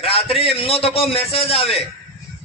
रात्रि एमनो तो को मैसेज आवे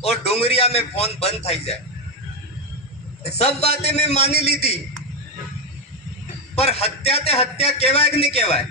और डुंगरिया में फोन बंद थई जाए। सब बातें मैं मानी ली थी, पर हत्या ते हत्या कहवाय कि नहीं कहवाय।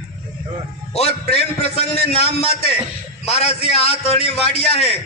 और प्रेम प्रसंग ने नाम माते मारा जी हाथ अड़ी वाड़िया है।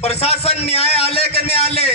प्रशासन न्याय आले के नहीं आले,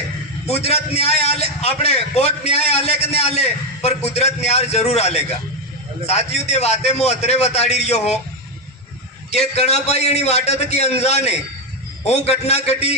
कुदरत न्याय आले, अपने कोर्ट न्याय आले के नहीं आले, पर कुदरत न्याय जरूर आलेगा। साथियों ते बातें मो अतरे बताड़ी रही हो के कणापाई एनी वाटत की अनजाने हूँ घटना घटी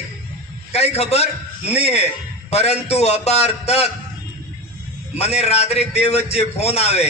कई खबर नहीं है, परंतु अबार तक मने रात्रे 2 बजे फोन आवे,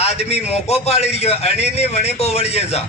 आदमी मोको पाड़ी रही अणी ने वणे बोवड़िए जा।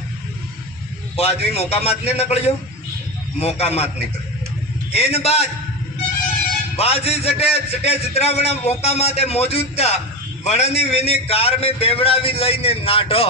वो आदमी मौका मात ने निकल जो, मौका मात निकल। इन बाद बाजी जटे जटे जितना बड़ा मौका माते मौजूद था, वणने विने कार में बेवड़ावी लईने नाटो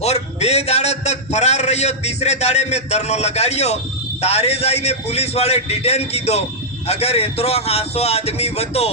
और 2 दाड़े तक फरार रहियो। तीसरे दाड़े में धरनो लगाड़ियो, तारे जाईने पुलिस वाले डिटेन की दो। अगर इतरो हासो आदमी वतो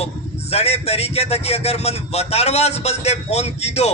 जने तरीके थकी अगर मन बताड़वास बलते फोन की दो,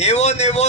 एवो ने वो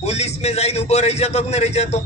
पुलिस में जाइन उबो रही जातो कि नहीं रही जातो।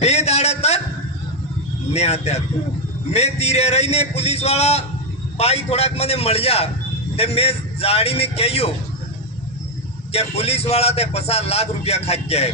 2 दाड़े तक ने आते मैं तीरे रही ने पुलिस वाला पाई थोड़ा मने मळिया ते मैं जाड़ी ने कह्यू के पुलिस वाला ते 50 लाख रुपया खाच जाए।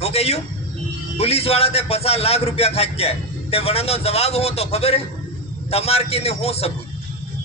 तो कह्यू पुलिस वाला ते 50 लाख रुपया खाच जाए। ते वणनो जवाब हो तो खबर है तमार के ने हो सबूत।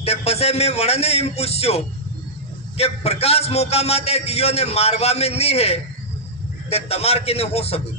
ते पसे मैं वणने एम पूछ्यो के प्रकाश मौका माते गियो ने मारवा में नहीं है, ते तमार के ने हो सबूत।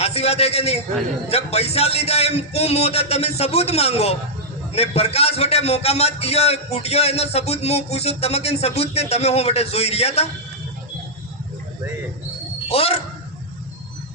आसी बात है कि नहीं। जब पैसा लीधा एम कुम होता तमे सबूत मांगो ने प्रकाश वटे मौका मात कियो कूटियो एनो सबूत मु पूछो तमे के सबूत ने तमे हो वटे जोई रिया था। और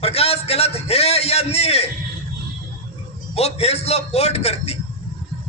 प्रकाश गलत है या नहीं है वो फैसलो कोर्ट करती।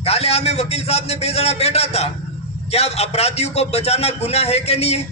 काले हमें वकील साहब ने 2 जना बैठा था, क्या अपराधियों को बचाना गुनाह है कि नहीं है,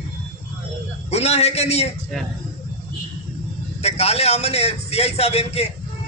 गुनाह है कि नहीं है। ते काले हमने सीआई साहब एम के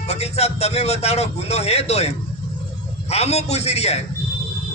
वकील साहब तमे बताड़ो गुनो है तो एम हामो पूछ रिया है।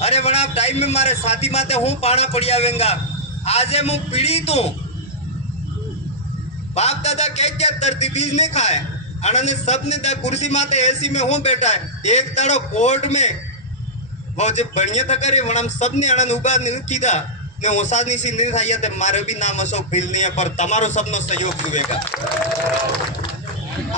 अरे वणा टाइम में मारे साथी माते हूँ पाना पड़िया वेंगा, आजे मु पीड़ित हूँ। बाप दादा क्या तरती बीज नहीं खाए अने सबने दा कुर्सी माते एसी में हूँ बैठा है। एक ताड़ो कोर्ट में वो जो बढ़िया था करे वणा सबने अनन उबा नहीं कीधा ने ओसानी सी नहीं थाया ते मारे भी नाम अशोक भील नहीं है, पर तमारो सबनो सहयोग जुएगा।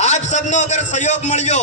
आप सबनो अगर सहयोग मळियो,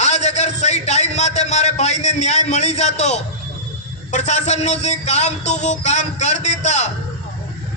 आज अगर सही टाइम माते मारे भाई ने न्याय मળી जातो, प्रशासन नो जे काम तो वो काम कर देता,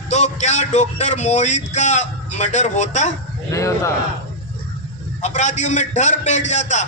तो क्या डॉक्टर मोहित का मर्डर होता? नहीं होता। अपराधियों में डर बैठ जाता,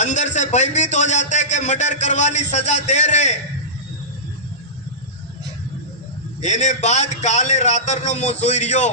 अंदर से भयभीत हो जाते हैं कि मर्डर करवानी सजा दे रहे। एने बाद काले रातर नो मो जोई रियो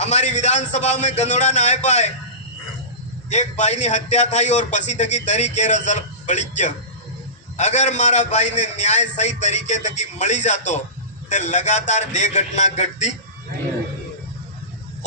हमारी विधानसभा में गनोड़ा ना आए पाए एक भाई की हत्या थी और पसी थकी तरीके रिजल्ट बड़ी गया। अगर मारा भाई ने न्याय सही तरीके थकी मળી जातो तो लगातार 2 घटना घटती।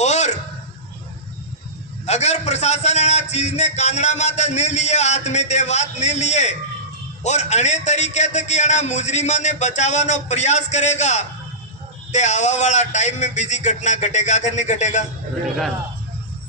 और अगर प्रशासन आ चीज ने कांगड़ा माता नहीं लिए, हाथ में दे बात नहीं लिए और अने तरीके थकी अना मुजरिमा ने बचावानो प्रयास करेगा, ते आवा वाला टाइम में बीजी घटना घटेगा कि नहीं घटेगा?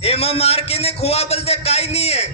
एमा मार के ने खुआ बलदे काई नहीं है,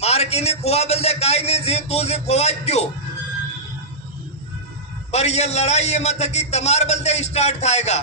मार के ने खुआ बलदे काई नहीं जी तो जे खुआ क्यों। पर ये लड़ाई एमा थकी तमार बलदे स्टार्ट थाएगा।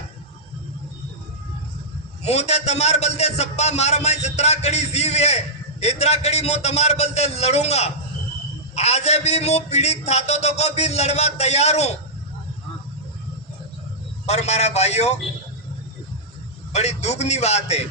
मोते तमार बलदे सप्पा मारा में जितना कड़ी जीव है इतना कड़ी मो तमार बलदे लड़ूंगा। आजे भी मो पीड़ित था तो को भी लड़वा तैयार हूं। पर मारा भाइयों बड़ी दुखनी बात है,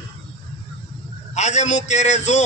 आजे मु कह रहे जो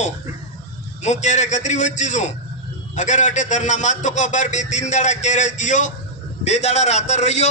मु कह रहे गदरी वच्ची जो अगर अटे धरना मात तो को बार 2-3 दाड़ा कह रहे गियो 2 दाड़ा रातर रहियो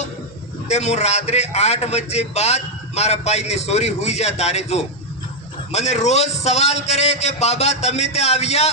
ते मु रात्रे 8 बजे बाद मारा भाई ने सोरी हुई जा तारे जो मने रोज सवाल करे के बाबा तमे ते आविया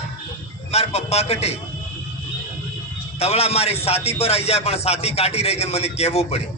मार पप्पा कटे तवड़ा मारे साथी पर आई जाए पण साथी काटी रही ने मने कहवो पड़े।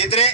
इतरे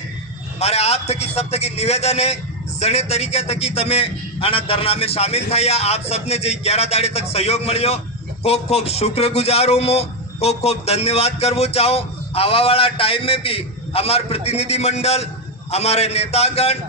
मारे आप थकी सब थकी निवेदन है जने तरीके थकी तमे आना धरना में शामिल थाया। आप सबने जे 11 दाड़े तक सहयोग मळ्यो खूब खूब शुक्रगुजार हूँ। खूब खूब धन्यवाद करवो चाहो। आवा वाला टाइम में भी हमार प्रतिनिधि मंडल हमारे नेतागण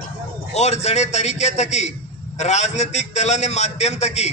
और जड़े तरीके थकी राजनीतिक दल ने माध्यम थकी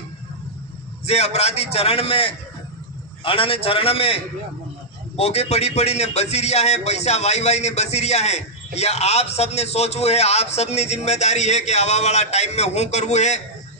जे अपराधी चरण में अणने चरण में ओगे पड़ी पड़ी ने बसी रिया है, पैसा वाई वाई ने बसी रिया है, या आप सबने सोचવું है, आप सबनी जिम्मेदारी है कि आवा वाला टाइम में हूँ करવું है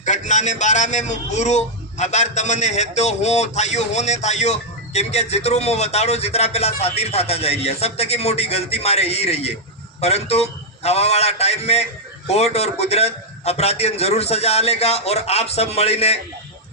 घटना ने बारा में હું પૂરું આભાર તમને હેતો હું થાયો હું ને થાયો કેમ કે जितरो મો વતાડો जितरा પેલા સાતીર થાતા જાય રહ્યા सब तक की मोटी गलती मारे ही रही है, परंतु आवा वाला टाइम में कोर्ट और कुदरत अपराधी जरूर सजा आलेगा और आप सब મળીને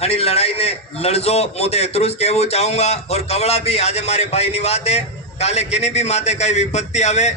आणि लड़ाई ने लड़जो। मोते एतरुज कहવું चाहूंगा और कवड़ा भी आज मारे भाई ની વાત है, काले केने भी माते कई विपत्ति आवे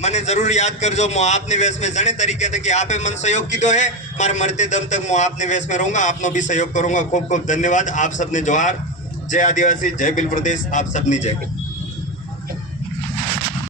મને જરૂર યાદ કરજો। હું આપની વેશ में जने तरीके थे कि आपे मन सहयोग कीधो है, मारे मरते दम तक मैं आपने वेश में रहूंगा, आपनो भी सहयोग करूंगा। खूब खूब धन्यवाद। आप सबने जोहार। जय आदिवासी, जय बिल प्रदेश, आप सबनी जय।